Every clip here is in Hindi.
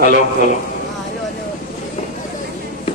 हेलो हेलो,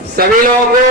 सभी लोगों को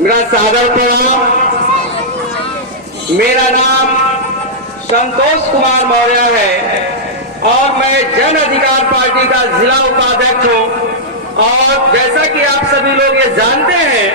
मेरा सादर प्रणाम। मेरा नाम संतोष कुमार मौर्य है और मैं जन अधिकार पार्टी का जिला उपाध्यक्ष हूं। और जैसा कि आप सभी लोग ये जानते हैं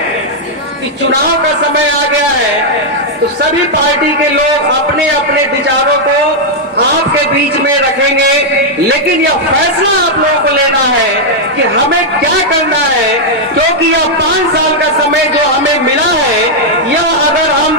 कि चुनाव का समय आ गया है, तो सभी पार्टी के लोग अपने अपने विचारों को आपके बीच में रखेंगे, लेकिन यह फैसला आप लोगों को लेना है कि हमें क्या करना है, क्योंकि यह 5 साल का समय जो हमें मिला है, यह अगर हम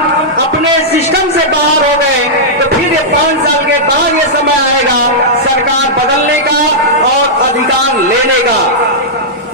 अपने सिस्टम से बाहर हो गए तो फिर ये 5 साल के बाद ये समय आएगा सरकार बदलने का और अधिकार लेने का।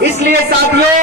इसलिए साथियों,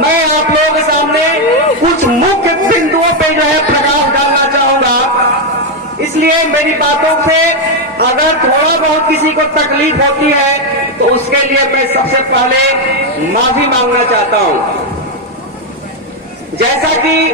मैं आप लोगों के सामने कुछ मुख्य बिंदुओं पे जो है प्रकाश डालना चाहूंगा। इसलिए मेरी बातों से अगर थोड़ा बहुत किसी को तकलीफ होती है तो उसके लिए मैं सबसे पहले माफी मांगना चाहता हूं। जैसा कि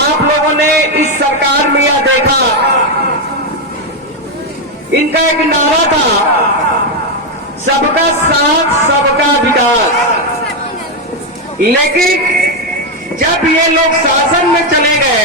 आप लोगों ने इस सरकार में यह देखा, इनका एक नारा था, सबका साथ सबका विकास। लेकिन जब ये लोग शासन में चले गए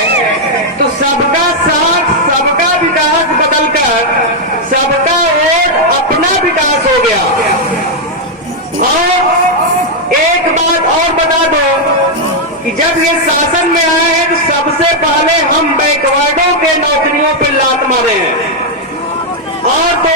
तो सबका साथ सबका विकास बदलकर सबका वोट अपना विकास हो गया। और एक बात और बता दो कि जब ये शासन में आए हैं तो सबसे पहले हम बैकवर्डों के नौकरियों पर लात मारे हैं। और तो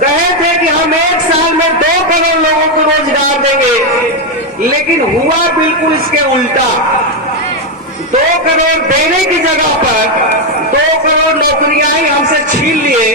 कहे थे कि हम 1 साल में 2 करोड़ लोगों को रोजगार देंगे, लेकिन हुआ बिल्कुल इसके उल्टा। 2 करोड़ देने की जगह पर 2 करोड़ नौकरियां ही हमसे छीन लिए।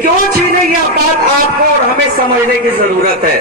क्यों छीने, यह बात आपको और हमें समझने की जरूरत है।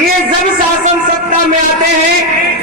ये जब शासन सत्ता में आते हैं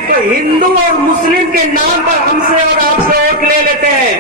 तो हिंदू और मुस्लिम के नाम पर हमसे और आपसे वोट ले लेते हैं,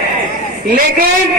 लेकिन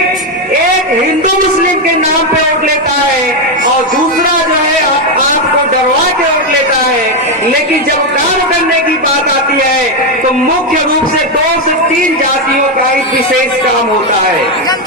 एक हिंदू मुस्लिम के नाम पे वोट लेता है और दूसरा जो है आपको डरवा के वोट लेता है। लेकिन जब काम करने की बात आती है तो मुख्य रूप से 2 से 3 जातियों का ही विशेष काम होता है।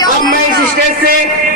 अब मैं इस स्टेज से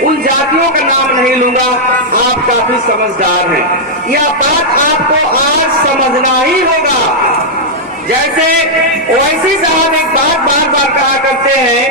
उन जातियों का नाम नहीं लूंगा, आप काफी समझदार हैं, यह बात आपको आज समझना ही होगा। जैसे ओवैसी साहब एक बात बार बार कहा करते हैं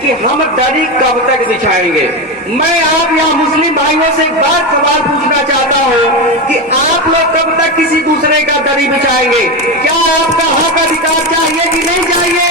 कि हम दरी कब तक बिछाएंगे। मैं आप यहाँ मुस्लिम भाइयों से एक बात सवाल पूछना चाहता हूँ कि आप लोग कब तक किसी दूसरे का दरी बिछाएंगे? क्या आपका हक अधिकार चाहिए कि नहीं चाहिए?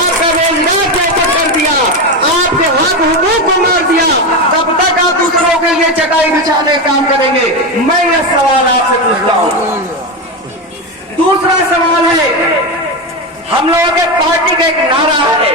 आपका रोजगार चौपट कर दिया, आपके हक हुकूक को मार दिया, कब तक आप दूसरों के लिए चटाई बिछाने का काम करेंगे? मैं यह सवाल आपसे पूछता हूँ। दूसरा सवाल है, हम लोगों के पार्टी का एक नारा है,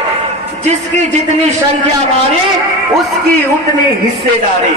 जिसकी जितनी संख्या बढ़े उसकी उतनी हिस्सेदारी।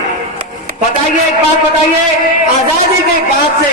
बताइए, एक बात बताइए, आजादी के बाद से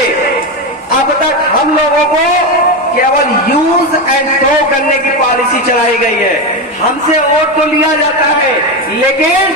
अब तक हम लोगों को केवल यूज एंड थ्रो करने की पॉलिसी चलाई गई है। हमसे वोट तो लिया जाता है, लेकिन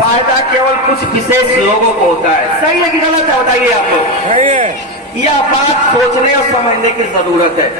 फायदा केवल कुछ विशेष लोगों को होता है। सही है कि गलत है? बताइए आप लोग। सही है। यह बात सोचने और समझने की जरूरत है।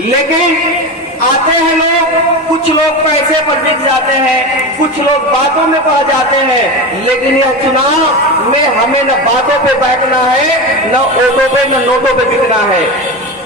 लेकिन आते हैं लोग, कुछ लोग पैसे पर बिक जाते हैं, कुछ लोग बातों में पड़ जाते हैं। लेकिन यह चुनाव में हमें न बातों पे बैठना है, न वोटों पे, न नोटों पे बिकना है।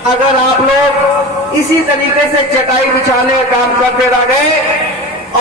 अगर आप लोग इसी तरीके से चटाई बिछाने का काम करते रह गए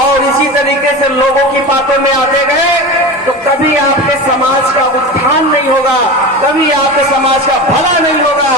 और इसी तरीके से लोगों की बातों में आते गए तो कभी आपके समाज का उत्थान नहीं होगा, कभी आपके समाज का भला नहीं होगा।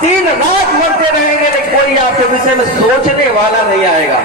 दिन रात मरते रहेंगे लेकिन कोई आपके विषय में सोचने वाला नहीं आएगा।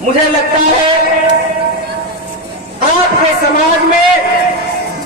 मुझे लगता है आपके समाज में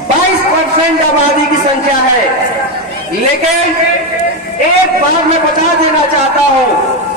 22% आबादी की संख्या है, लेकिन एक बात मैं बता देना चाहता हूं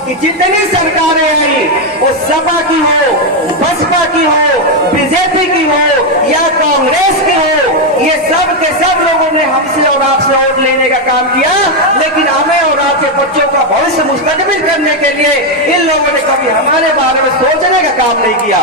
कि जितनी सरकारें आई वो सपा की हो, बसपा की हो, बीजेपी की हो या कांग्रेस की हो, ये सब के सब लोगों ने हमसे और आपसे वोट लेने का काम किया, लेकिन हमें और आपके बच्चों का भविष्य मुस्तकबिल करने के लिए इन लोगों ने कभी हमारे बारे में सोचने का काम नहीं किया।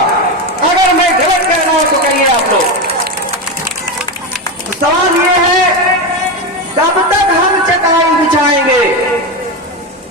अगर मैं गलत कह रहा हूं तो कहिए आप लोग। तो सवाल ये है, कब तक हम चटाई बिछाएंगे?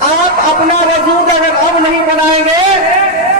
आप अपना वजूद अगर अब नहीं बनाएंगे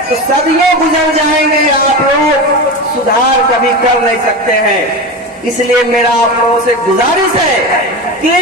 तो सदियों गुजर जाएंगे। आप लोग सुधार कभी कर नहीं सकते हैं। इसलिए मेरा आप लोगों से गुजारिश है कि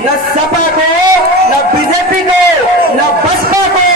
न सपा को, न बीजेपी को, न बसपा को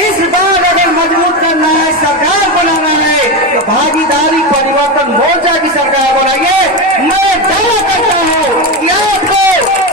इस बार अगर मजबूत करना है, सरकार बनाना है, तो भागीदारी परिवर्तन मोर्चा की सरकार बनाइए। मैं दावा करता हूं कि आपको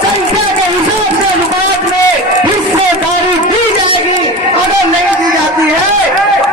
संख्या के हिसाब से अनुपात में हिस्सेदारी दी जाएगी। अगर नहीं दी जाती है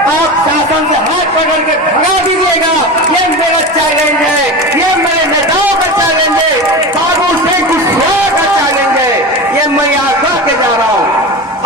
आप शासन से हाथ पकड़ के भगा दीजिएगा। ये मेरा चैलेंज है, ये मेरे नेताओं का चैलेंज है, बाबू सिंह कुशवाहा का चैलेंज है। ये मैं यहाँ कह के जा रहा हूँ।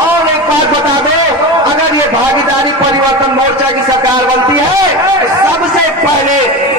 और एक बात बता दो, अगर ये भागीदारी परिवर्तन मोर्चा की सरकार बनती है तो सबसे पहले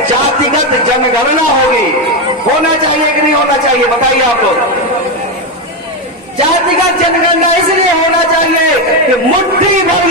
जातिगत जनगणना होगी। होना चाहिए कि नहीं होना चाहिए, बताइए आप लोग। जातिगत जनगणना इसलिए होना चाहिए कि मुट्ठी भर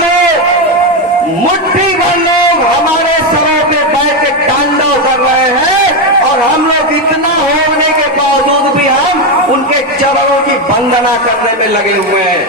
लोग हमारे सरों पे बैठ के तांडव कर रहे हैं और हम लोग इतना होने के बावजूद भी हम उनके चरणों की वंदना करने में लगे हुए हैं।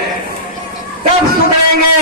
कब सुधरेंगे,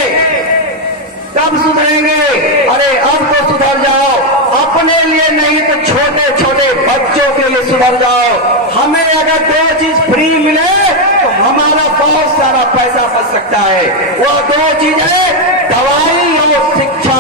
कब सुधरेंगे? अरे अब तो सुधर जाओ, अपने लिए नहीं तो छोटे छोटे बच्चों के लिए सुधर जाओ। हमें अगर 2 चीज फ्री मिले तो हमारा बहुत सारा पैसा बच सकता है। वो 2 चीज है दवाई और शिक्षा,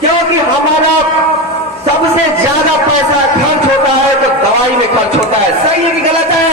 क्योंकि हमारा सबसे ज्यादा पैसा खर्च होता है तो दवाई में खर्च होता है। सही है कि गलत है?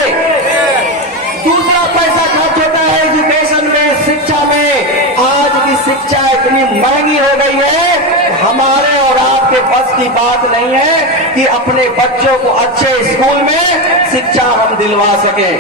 दूसरा पैसा खर्च होता है एजुकेशन में, शिक्षा में। आज की शिक्षा इतनी महंगी हो गई है, हमारे और आपके बस की बात नहीं है कि अपने बच्चों को अच्छे स्कूल में शिक्षा हम दिलवा सके।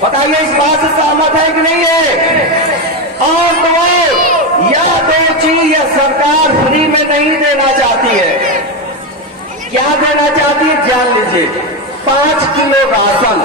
बताइए इस बात से सहमत है कि नहीं है? और तो या 2 चीज या सरकार फ्री में नहीं देना चाहती है। क्या देना चाहती है जान लीजिए। 5 किलो राशन।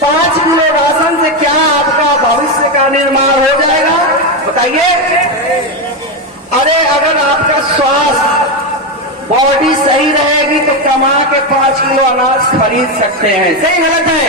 5 किलो राशन से क्या आपका भविष्य का निर्माण हो जाएगा, बताइए? अरे अगर आपका स्वास्थ्य बॉडी सही रहेगी तो कमा के 5 किलो अनाज खरीद सकते हैं। सही गलत है?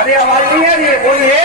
अरे आवाज नहीं है, ये बोलिए।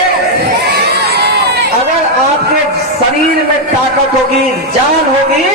अगर आपके शरीर में ताकत होगी, जान होगी,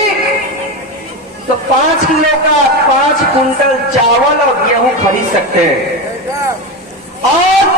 तो 5 किलो का 5 कुंटल चावल और गेहूं खरीद सकते हैं। और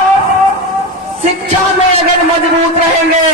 शिक्षा में अगर मजबूत रहेंगे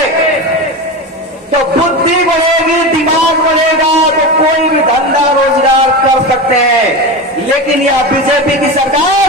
तो बुद्धि बढ़ेगी, दिमाग बढ़ेगा, तो कोई भी धंधा रोजगार कर सकते हैं। लेकिन यह बीजेपी की सरकार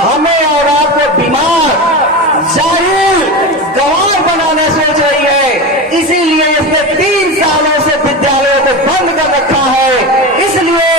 हमें और आपको बीमार, जाहिल, गंवार बनाने सोच रही है। इसीलिए इसने 3 सालों से विद्यालयों को बंद कर रखा है। इसलिए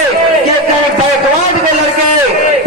कि कहीं बैकवर्ड के लड़के,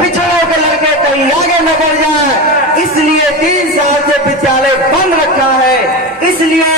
पिछड़ों के लड़के कहीं आगे न बढ़ जाए, इसलिए 3 साल से विद्यालय बंद रखा है। इसलिए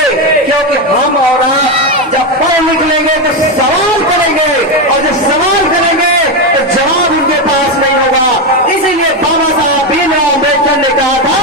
क्योंकि हम और आप जब पढ़ लिख लेंगे तो सवाल करेंगे, और जब सवाल करेंगे तो जवाब उनके पास नहीं होगा। इसीलिए बाबा साहब भीमराव अम्बेडकर ने कहा था,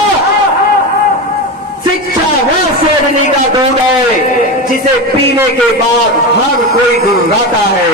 शिक्षा वह शेरनी का दूध है जिसे पीने के बाद हर कोई गुर्राता है।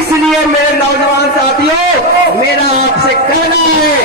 इसलिए मेरे नौजवान साथियों, मेरा आपसे कहना है,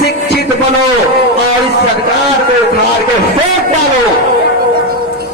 शिक्षित बनो और इस सरकार को उखाड़ के फेंक डालो।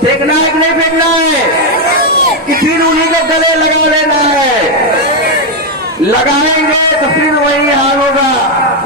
फेंकना है कि नहीं फेंकना है? कि फिर उन्हीं को गले लगा लेना है? लगाएंगे तो फिर वही हाल होगा,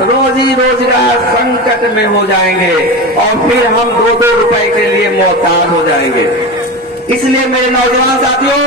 रोजी रोजगार संकट में हो जाएंगे और फिर हम 2-2 रुपए के लिए मोहताज हो जाएंगे। इसलिए मेरे नौजवान साथियों,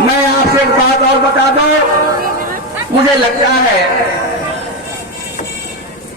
मैं आपसे एक बात और बता दूं, मुझे लगता है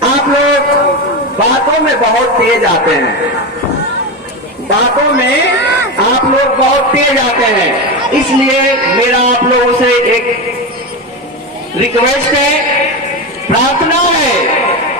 आप लोग बातों में बहुत तेज आते हैं, बातों में आप लोग बहुत तेज आते हैं। इसलिए मेरा आप लोगों से एक रिक्वेस्ट है, प्रार्थना है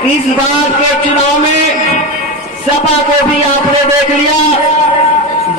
कि इस बार के चुनाव में सपा को भी आपने देख लिया,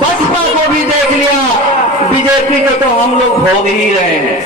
बसपा को भी देख लिया, बीजेपी को तो हम लोग भोग ही रहे हैं,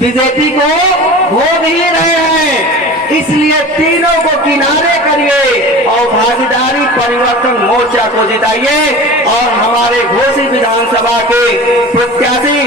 बीजेपी को भोग ही रहे हैं। इसलिए तीनों को किनारे करिए और भागीदारी परिवर्तन मोर्चा को जिताइए और हमारे घोसी विधानसभा के प्रत्याशी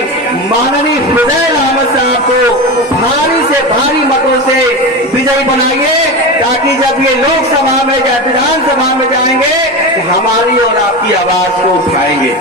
माननीय फुदैल अहमद साहब को भारी से भारी मतों से विजयी बनाइए, ताकि जब ये लोकसभा में या विधानसभा में जाएंगे तो हमारी और आपकी आवाज को उठाएंगे।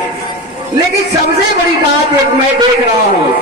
लेकिन सबसे बड़ी बात एक मैं देख रहा हूं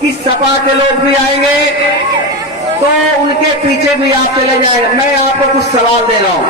कि सपा के लोग भी आएंगे तो उनके पीछे भी आप चले जाएंगे। मैं आपको कुछ सवाल दे रहा हूं,